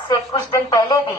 से कुछ दिन पहले भी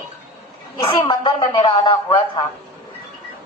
इसी मंदिर में मेरा आना हुआ था,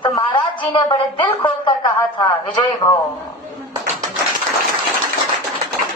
तो महाराज जी ने बड़े दिल खोलकर कहा था, विजयी भव।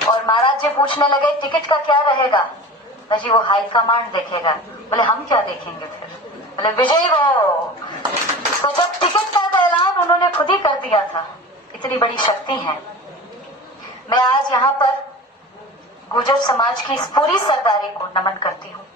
और महाराज जी पूछने लगे, टिकट का क्या रहेगा? जी वो हाईकमांड देखेगा। बोले हम क्या देखेंगे फिर? बोले विजयी भव। तो जब टिकट का ऐलान उन्होंने खुद ही कर दिया था, इतनी बड़ी शक्ति है। मैं आज यहाँ पर गुर्जर समाज की इस पूरी सरदारी को नमन करती हूँ।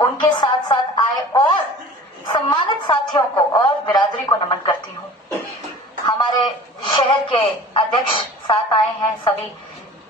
उनके साथ साथ आए और सम्मानित साथियों को और बिरादरी को नमन करती हूँ। हमारे शहर के अध्यक्ष साथ आए हैं, सभी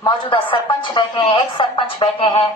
मौजूदा सरपंच बैठे हैं, एक सरपंच बैठे हैं,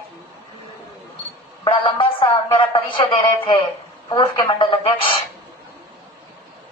बड़ा लंबा सा मेरा परिचय दे रहे थे पूर्व के मंडल अध्यक्ष।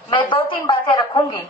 मैं 2-3 बातें रखूंगी।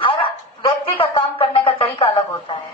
हर व्यक्ति का काम करने का तरीका अलग होता है।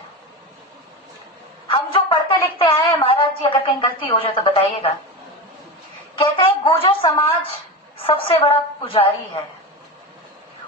हम जो पढ़ते लिखते आए हैं, महाराज जी अगर कहीं गलती हो जाए तो बताइएगा। कहते हैं गुर्जर समाज सबसे बड़ा पुजारी है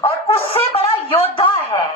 और उससे बड़ा योद्धा है।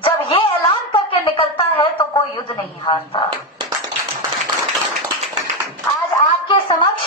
जब ये ऐलान करके निकलता है तो कोई युद्ध नहीं हारता। आज आपके समक्ष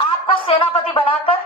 आपको सेनापति बनाकर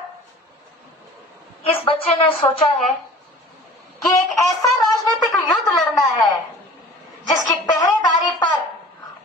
इस बच्चे ने सोचा है कि एक ऐसा राजनीतिक युद्ध लड़ना है जिसकी पहरेदारी पर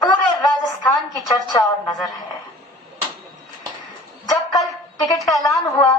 पूरे राजस्थान की चर्चा और नजर है। जब कल टिकट का ऐलान हुआ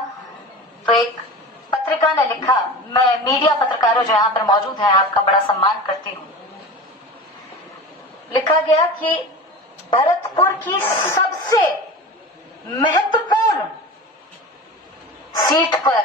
तो एक पत्रिका ने लिखा, मैं मीडिया पत्रकारों जो यहाँ पर मौजूद हैं आपका बड़ा सम्मान करती हूँ, लिखा गया कि भरतपुर की सबसे महत्वपूर्ण सीट पर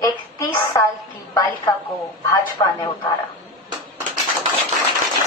एक 30 साल की बालिका को भाजपा ने उतारा।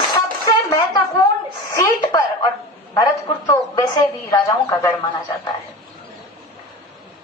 सबसे महत्वपूर्ण सीट पर, और भरतपुर तो वैसे भी राजाओं का गढ़ माना जाता है।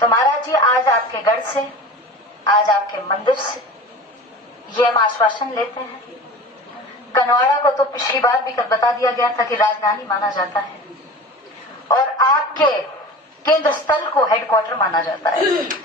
तो महाराज जी आज आपके गढ़ से, आज आपके मंदिर से ये हम आश्वासन लेते हैं। कनवाड़ा को तो पिछली बार भी कर बता दिया गया था कि राजधानी माना जाता है और आपके केंद्र स्थल को हेडक्वार्टर माना जाता है।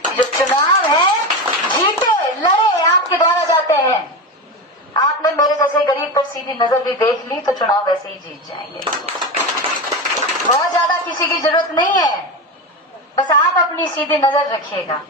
जो चुनाव है जीते लड़े आपके द्वारा जाते हैं। आपने मेरे जैसे गरीब पर सीधी नजर भी देख ली तो चुनाव वैसे ही जीत जाएंगे। बहुत ज्यादा किसी की जरूरत नहीं है, बस आप अपनी सीधी नजर रखिएगा।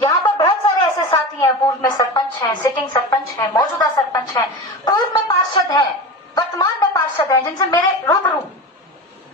यहाँ पर बहुत सारे ऐसे साथी हैं, पूर्व में सरपंच हैं, सिटिंग सरपंच हैं, मौजूदा सरपंच हैं, पूर्व में पार्षद हैं, वर्तमान में पार्षद हैं, जिनसे मेरे रूबरू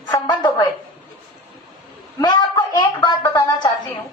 संबंध हुए। मैं आपको एक बात बताना चाहती हूँ,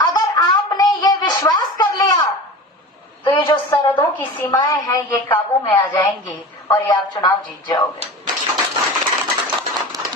अगर आपने ये विश्वास कर लिया तो ये जो सरहदों की सीमाएं हैं ये काबू में आ जाएंगी और ये आप चुनाव जीत जाओगे।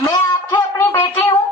मैं आपकी अपनी बेटी हूँ,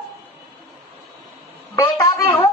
बेटा भी हूँ।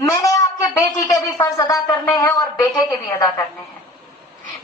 मैंने आपके बेटी के भी फर्ज अदा करने हैं और बेटे के भी अदा करने हैं।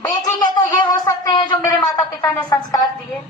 बेटी के तो ये हो सकते हैं जो मेरे माता पिता ने संस्कार दिए,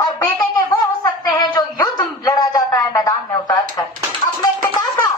और बेटे के वो हो सकते हैं जो युद्ध लड़ा जाता है मैदान में उतार कर। अपने पिता का,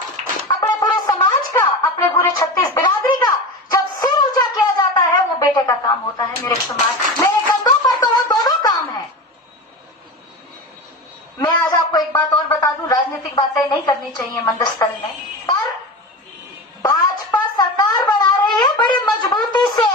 अपने पूरे समाज का, अपने पूरे 36 बिरादरी का जब सिर ऊंचा किया जाता है वो बेटे का काम होता है। मेरे समाज, मेरे कंधों पर तो वो दोनों काम है। मैं आज आपको एक बात और बता दूं, राजनीतिक बातें नहीं करनी चाहिए मंदिर स्थल में, पर भाजपा सरकार बना रही है बड़ी मजबूती से।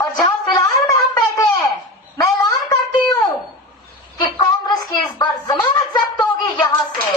और जहां फिलहाल में हम बैठे हैं, मैं ऐलान करती हूं कि कांग्रेस की इस बार जमानत जब्त होगी। यहां से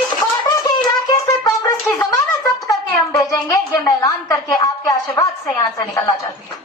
इस बॉर्डर के इलाके से कांग्रेस की जमानत जब्त करके हम भेजेंगे। ये मैं ऐलान करके आपके आशीर्वाद से यहां से निकलना चाहती हूं।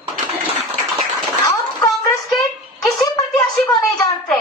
हम कांग्रेस के किसी प्रत्याशी को नहीं जानते,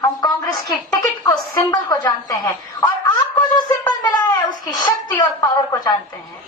हम कांग्रेस की टिकट को, सिंबल को जानते हैं और आपको जो सिंबल मिला है उसकी शक्ति और पावर को जानते हैं।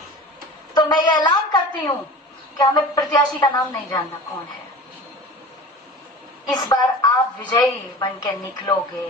तो मैं ये ऐलान करती हूं कि हमें प्रत्याशी का नाम नहीं जानना कौन है। इस बार आप विजयी बनके निकलोगे,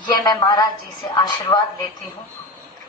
ये मैं महाराज जी से आशीर्वाद लेती हूं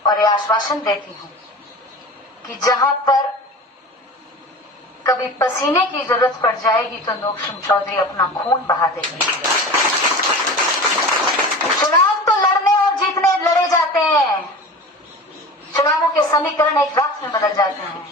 और ये आश्वासन देती हूं कि जहां पर कभी पसीने की जरूरत पड़ जाएगी तो नोकशम चौधरी अपना खून बहा देगी। चुनाव तो लड़ने और जीतने लड़े जाते हैं, चुनावों के समीकरण एक रात में बदल जाते हैं।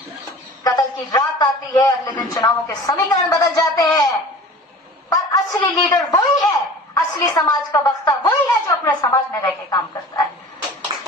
कतल की रात आती है, अगले दिन चुनावों के समीकरण बदल जाते हैं, पर असली लीडर वही है, असली समाज का वक्ता वही है जो अपने समाज में रह के काम करता है।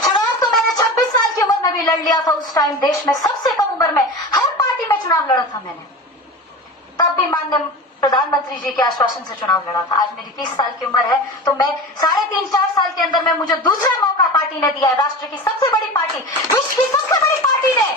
चुनाव तो मैंने 26 साल की उम्र में भी लड़ लिया था। उस टाइम देश में सबसे कम उम्र में हर पार्टी में चुनाव लड़ा था मैंने। तब भी माननीय प्रधानमंत्री जी के आश्वासन से चुनाव लड़ा था। आज मेरी 30 साल की उम्र है, तो मैं 3.5-4 साल के अंदर में मुझे दूसरा मौका पार्टी ने दिया। राष्ट्र की सबसे बड़ी पार्टी, विश्व की सबसे बड़ी पार्टी ने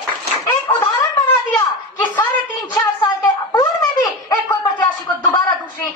एक उदाहरण बना दिया कि 3.5-4 साल के पूर्व में भी एक कोई प्रत्याशी को दोबारा दूसरे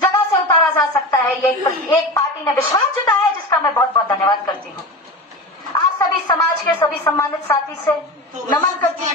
जगह से उतारा जा सकता है। ये एक पार्टी ने विश्वास जताया है, जिसका मैं बहुत बहुत धन्यवाद करती हूँ। आप सभी समाज के सभी सम्मानित साथी से नमन करती हूँ।